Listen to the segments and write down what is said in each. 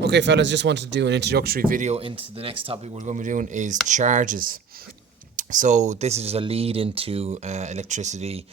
Okay, fellas, just wanted to do an introductory video into the next topic we're going to be doing is charges. So this is just a lead into electricity.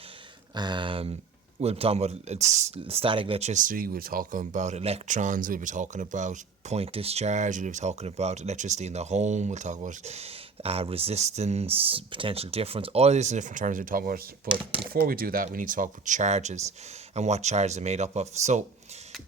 We'll be talking about static electricity. We're talking about electrons. We'll be talking about point discharge. We'll be talking about electricity in the home. We'll talk about resistance, potential difference. All these different terms we talk about. But before we do that, we need to talk about charges and what charges are made up of. So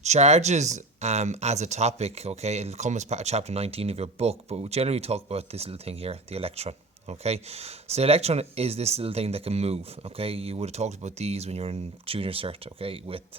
charges as a topic, okay, it'll come as part of chapter 19 of your book, but we generally talk about this little thing here, the electron. Okay, so the electron is this little thing that can move. Okay, you would have talked about these when you're in junior cert, okay, with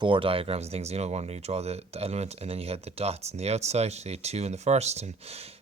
Bohr diagrams and things. You know, when you draw the element and then you had the dots on the outside, so you had 2 on the first and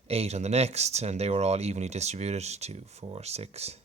8 on the next, and they were all evenly distributed. 2, 4, 6,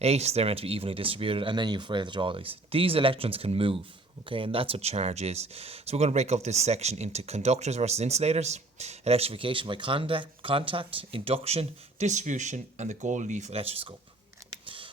8, they're meant to be evenly distributed, and then you're able to draw these. These electrons can move. Okay, and that's what charge is. So we're going to break up this section into conductors versus insulators, electrification by contact, induction, distribution, and the gold leaf electroscope.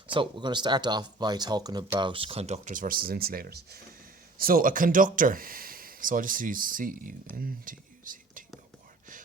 So we're going to start off by talking about conductors versus insulators. So a conductor, so I'll just use C-U-N-T-U-C-T-O-R.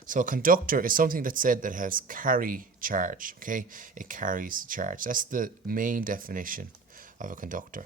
So a conductor is something that's said that has carry charge, okay? It carries charge. That's the main definition of a conductor.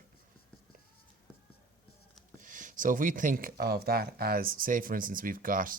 So if we think of that as, say for instance, we've got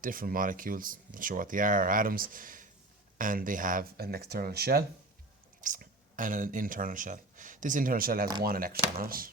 different molecules, not sure what they are, or atoms, and they have an external shell and an internal shell. This internal shell has 1 electron on it,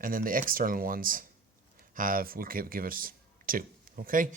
and then the external ones have, we'll give it 2. Okay.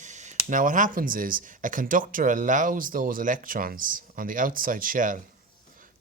Now what happens is a conductor allows those electrons on the outside shell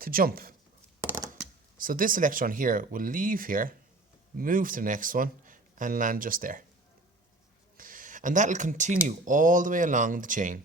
to jump. So this electron here will leave here, move to the next one, and land just there. And that'll continue all the way along the chain.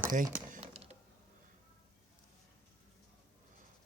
Okay?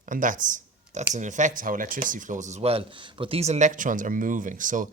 And that's in effect how electricity flows as well. But these electrons are moving, so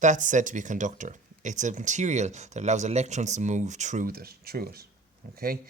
that's said to be a conductor. It's a material that allows electrons to move through it. Okay?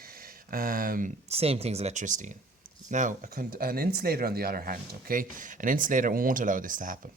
Same thing as electricity. Now, an insulator on the other hand, okay? An insulator won't allow this to happen.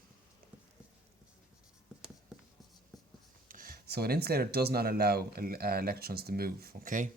So an insulator does not allow electrons to move, okay?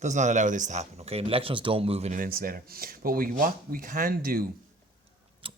Does not allow this to happen, okay? Electrons don't move in an insulator. But what we can do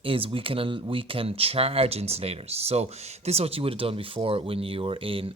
is we can charge insulators. So this is what you would have done before when you were in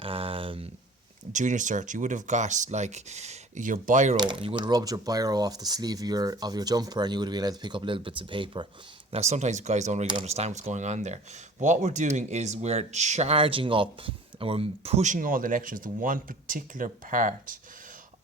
junior cert. You would have got like your biro, and you would have rubbed your biro off the sleeve of your jumper, and you would have been able to pick up little bits of paper. Now, sometimes you guys don't really understand what's going on there. But what we're doing is we're charging up and we're pushing all the electrons to one particular part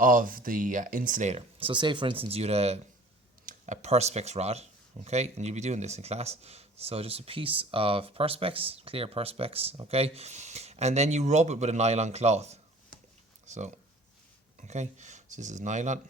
of the insulator. So say, for instance, you had a perspex rod, okay? And you'll be doing this in class. So just a piece of perspex, clear perspex, okay? And then you rub it with a nylon cloth. So, okay, so this is nylon.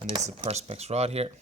And this is a perspex rod here.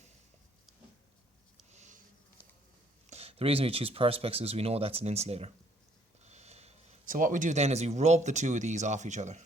The reason we choose perspex is we know that's an insulator. So what we do then is we rub the two of these off each other.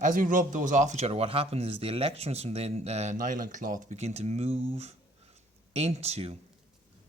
As we rub those off each other, what happens is the electrons from the nylon cloth begin to move into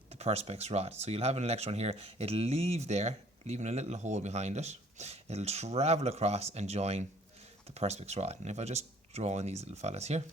the perspex rod. So you'll have an electron here, it'll leave there, leaving a little hole behind it. It'll travel across and join the perspex rod. And if I just draw in these little fellas here,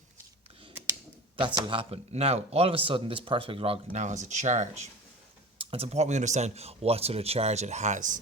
that's what'll happen. Now, all of a sudden, this perspex rod now has a charge. It's important we understand what sort of charge it has.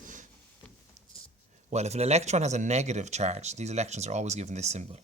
Well, if an electron has a negative charge, these electrons are always given this symbol,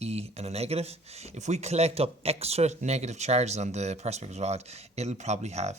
E and a negative. If we collect up extra negative charges on the perspex rod, it'll probably have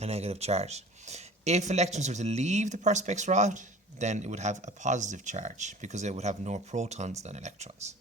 a negative charge. If electrons were to leave the perspex rod, then it would have a positive charge because it would have more protons than electrons.